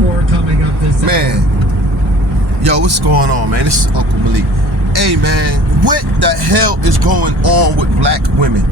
more coming up this man. Yo, what's going on, man? This is Uncle Malik. Hey, man, what the hell is going on with black women?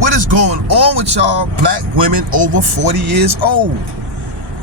What is going on with y'all black women over 40 years old?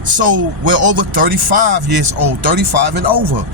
So we're over 35 years old, 35 and over.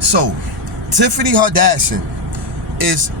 So Tiffany Harddison is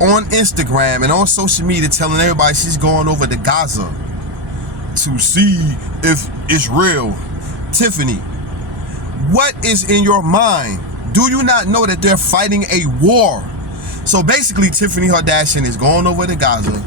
on Instagram and on social media telling everybody she's going over to Gaza to see if it's real. Tiffany, what is in your mind? Do you not know that they're fighting a war? So basically, Tiffany Harddison is going over to Gaza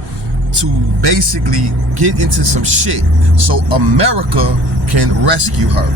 to basically get into some shit so America can rescue her.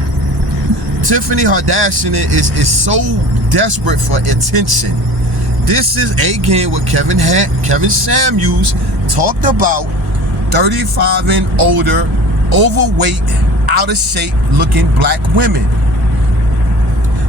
Tiffany Harddison is so desperate for attention. This is again what Kevin Samuels talked about: 35 and older, overweight, out of shape looking black women.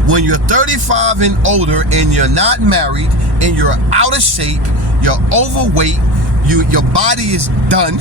When you're 35 and older and you're not married and you're out of shape, you're overweight, your body is done,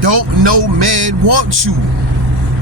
don't no man want you.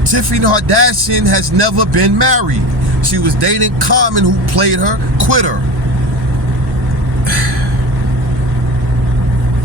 Tiffany Harddison has never been married. She was dating Common, who played her, quit her.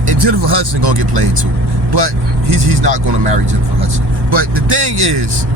And Jennifer Hudson gonna get played too, but he's not gonna marry Jennifer Hudson. But the thing is,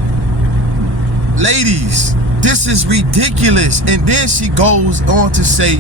ladies, this is ridiculous. And then she goes on to say,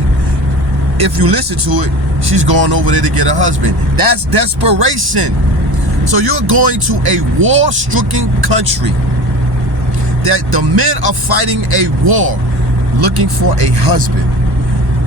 if you listen to it, she's going over there to get a husband. That's desperation. So you're going to a war-stricken country that the men are fighting a war looking for a husband.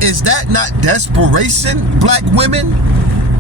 Is that not desperation, black women?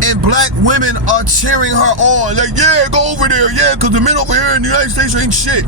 And black women are cheering her on, like, yeah, go over there, yeah, because the men over here in the United States ain't shit.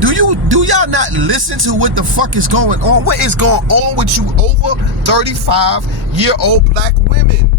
Do y'all not listen to what the fuck is going on? What is going on with you over 35-year-old black women?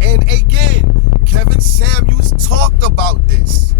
And again, Kevin Samuels talked about this,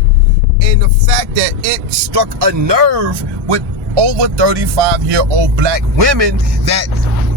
and the fact that it struck a nerve with over 35-year-old black women, that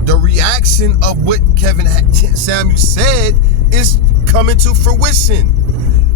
the reaction of what Kevin Samuels said is coming to fruition.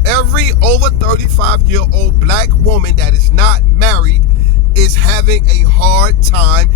Every over 35-year-old black woman that is not married is having a hard time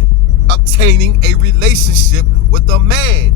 obtaining a relationship with a man,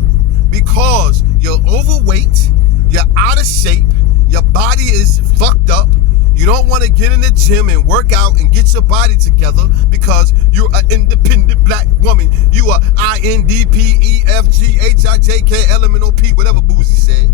because you're overweight, you're out of shape, your body is fucked up. You don't want to get in the gym and work out and get your body together because you're an independent black woman. You are INDPEFGHIJKLMNOP, whatever Boozy said.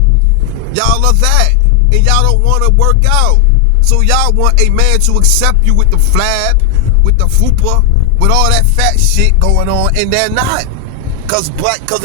Y'all are that. And y'all don't want to work out. So y'all want a man to accept you with the flab, with the fupa, with all that fat shit going on, and they're not. Cause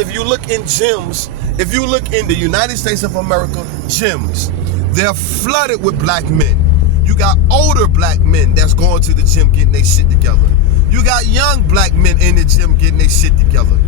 if you look in gyms, if you look in the United States of America gyms, they're flooded with black men. You got older black men that's going to the gym getting their shit together. You got young black men in the gym getting their shit together.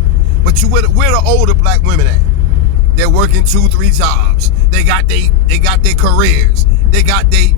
But where the older black women at? They're working 2-3 jobs. They got their careers. They got their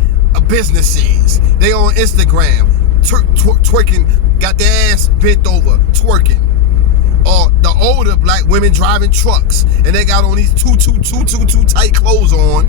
businesses. They on Instagram twerking, got their ass bent over twerking. Or the older black women driving trucks and they got on these too tight clothes on,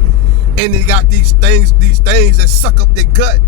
and they got these things that suck up their gut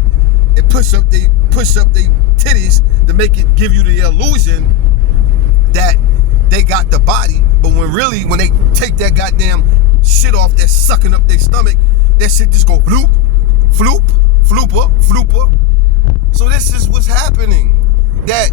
and push up their titties to give you the illusion that they got the body, but when they take that goddamn shit off, they're sucking up their stomach, that shit just go bloop, floop, flooper. So this is what's happening. That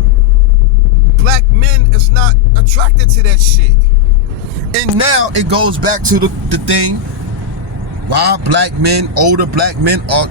black men is not attracted to that shit. And now it goes back to the thing why older black men are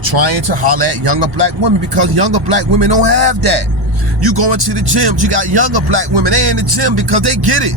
trying to holler at younger black women, because younger black women don't have that. You go into the gyms, you got younger black women, they in the gym because they get it.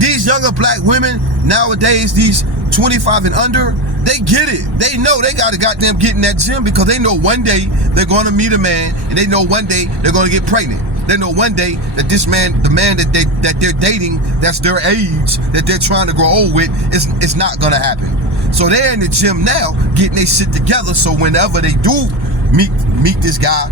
These younger black women nowadays, these 25 and under, they get it. They know they gotta goddamn get in that gym because they know one day they're gonna meet a man, and they know one day they're gonna get pregnant. They know one day that this man, the man that they're dating, that's their age, that they're trying to grow old with, it's not gonna happen. So they're in the gym now getting their shit together, so whenever they do meet this guy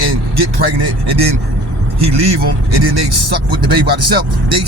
and get pregnant, and then he leave them, and then they suck with the baby by themselves, they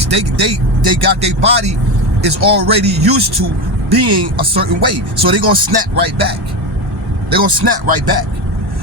got their body is already used to being a certain way, so they're gonna snap right back.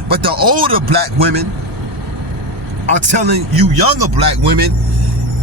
But the older black women are telling you younger black women,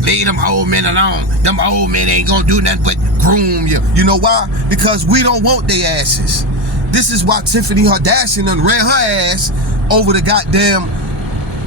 leave them old men alone. Them old men ain't gonna do nothing but groom you. You know why? Because we don't want their asses. This is why Tiffany Harddison done ran her ass over the goddamn.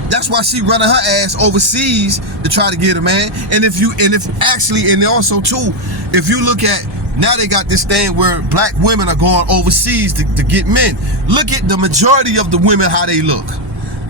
That's why she running her ass overseas to try to get a man. And also too, if you look at, now they got this thing where black women are going overseas to get men. Look at the majority of the women, how they look.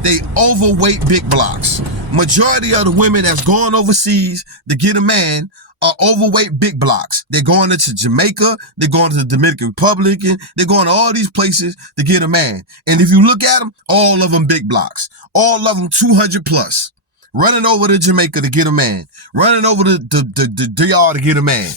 They overweight big blocks. Majority of the women that's going overseas to get a man are overweight big blocks. They're going to Jamaica, they're going to the Dominican Republic, they're going to all these places to get a man. And if you look at them, all of them big blocks. All of them 200 plus. Running over to Jamaica to get a man. Running over to the DR to get a man.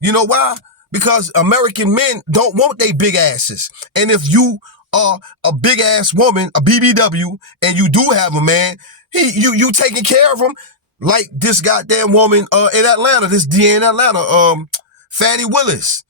You know why? Because American men don't want they big asses. And if you are a big ass woman, a BBW, and you do have a man, you taking care of him. Like this goddamn woman in Atlanta, this DA in Atlanta, Fannie Willis.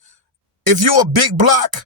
If you a big block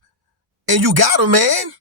and you got a man,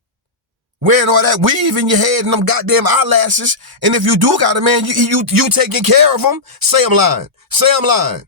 wearing all that weave in your head and them goddamn eyelashes, and if you do got a man, you taking care of him, say I'm lying. Say I'm lying.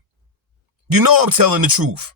You know I'm telling the truth.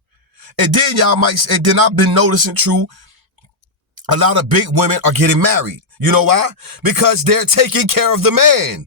And then then I've been noticing true, a lot of big women are getting married. You know why? Because they're taking care of the man.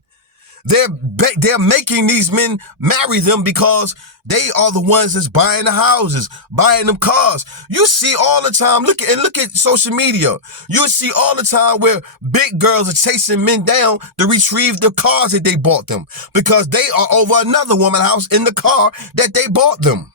They're making these men marry them because they are the ones that's buying the houses, buying them cars. You see all the time, look at social media. You see all the time where big girls are chasing men down to retrieve the cars that they bought them because they are over another woman's house in the car that they bought them.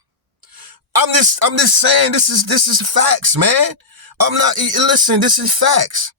I'm just saying this is facts, man. Listen, this is facts.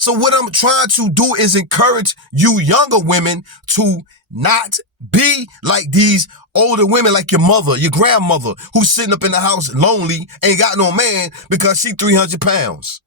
So what I'm trying to do is encourage you younger women to not be like these older women, like your mother, your grandmother, who's sitting up in the house lonely, ain't got no man because she 300 pounds.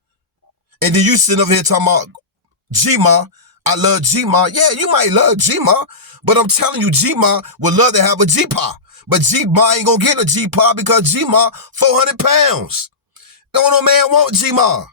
And then you sitting up here talking about G-Ma, I love G-Ma. Yeah, you might love G-Ma, but I'm telling you, G-Ma would love to have a G-Pa. But G-Ma ain't gonna get a G-Pa because G-Ma 400 pounds. No man want G-Ma.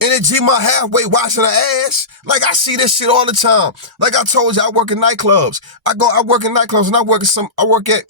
And then G-Ma halfway washing her ass. Like, I see this shit all the time. Like I told you, I work in nightclubs. I work in nightclubs and I work at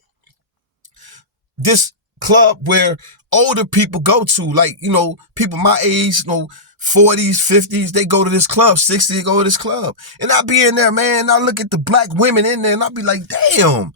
this club where older people go to, like, you know, people my age, you know, 40s, 50s, they go to this club, 60s, they go to this club. And I be in there, man, and I look at the black women in there and I be like, damn,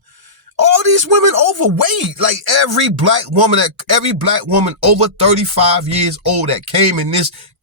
all these women overweight. Like every black woman over 35 years old that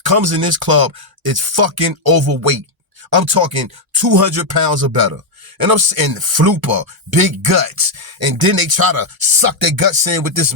comes in this club is fucking overweight. I'm talking 200 pounds or better. And I'm saying flooper, big guts. And then they try to suck their guts in with this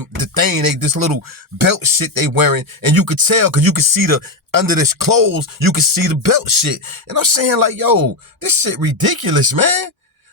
little belt shit they wearing. And you could tell, because you could see under this clothes, you could see the belt shit. And I'm saying like, yo, this shit ridiculous, man.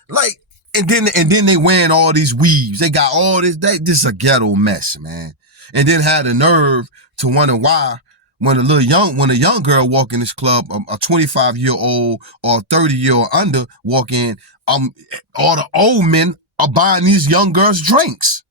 Like, and then they wearing all these weaves. They got all this, this is a ghetto mess, man. And then had the nerve to wonder why when a young girl walk in this club, a 25-year-old or 30-year-old under walk in, all the old men are buying these young girls drinks.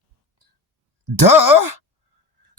Duh.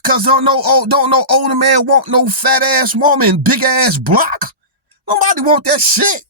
Cause don't no older man want no fat ass woman, big ass block. Nobody want that shit.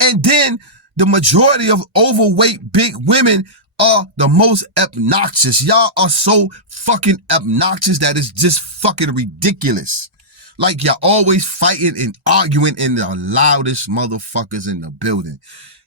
And then the majority of overweight big women are the most obnoxious. Y'all are so fucking obnoxious that it's just fucking ridiculous. Like you're always fighting and arguing in the loudest motherfuckers in the building.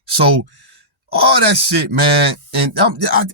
So all that shit, man. And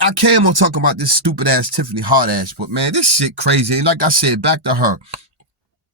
I came on talking about this stupid ass Tiffany Harddison, but man, this shit crazy. And like I said, back to her.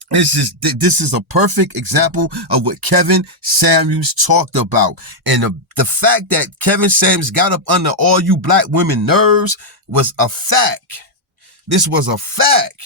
This is a perfect example of what Kevin Samuels talked about. And the fact that Kevin Samuels got up under all you black women nerves was a fact. This was a fact.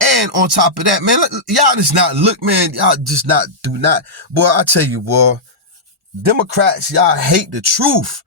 And on top of that, man, y'all just not look, man, y'all just not do not. Boy, I tell you, boy, Democrats, y'all hate the truth.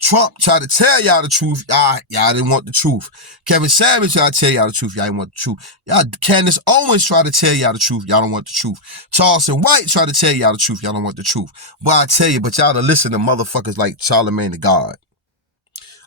Trump tried to tell y'all the truth. Y'all didn't want the truth. Kevin Samuels tried to tell y'all the truth. Y'all didn't want the truth. Candace Owens tried to tell y'all the truth. Y'all don't want the truth. Charleston White tried to tell y'all the truth. Y'all don't want the truth. But I tell you, but y'all to listen to motherfuckers like Charlemagne the God,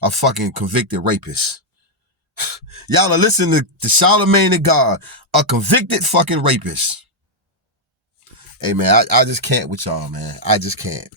a fucking convicted rapist. Y'all are listening to Charlemagne the God, a convicted fucking rapist. Hey, man, I just can't with y'all, man. I just can't.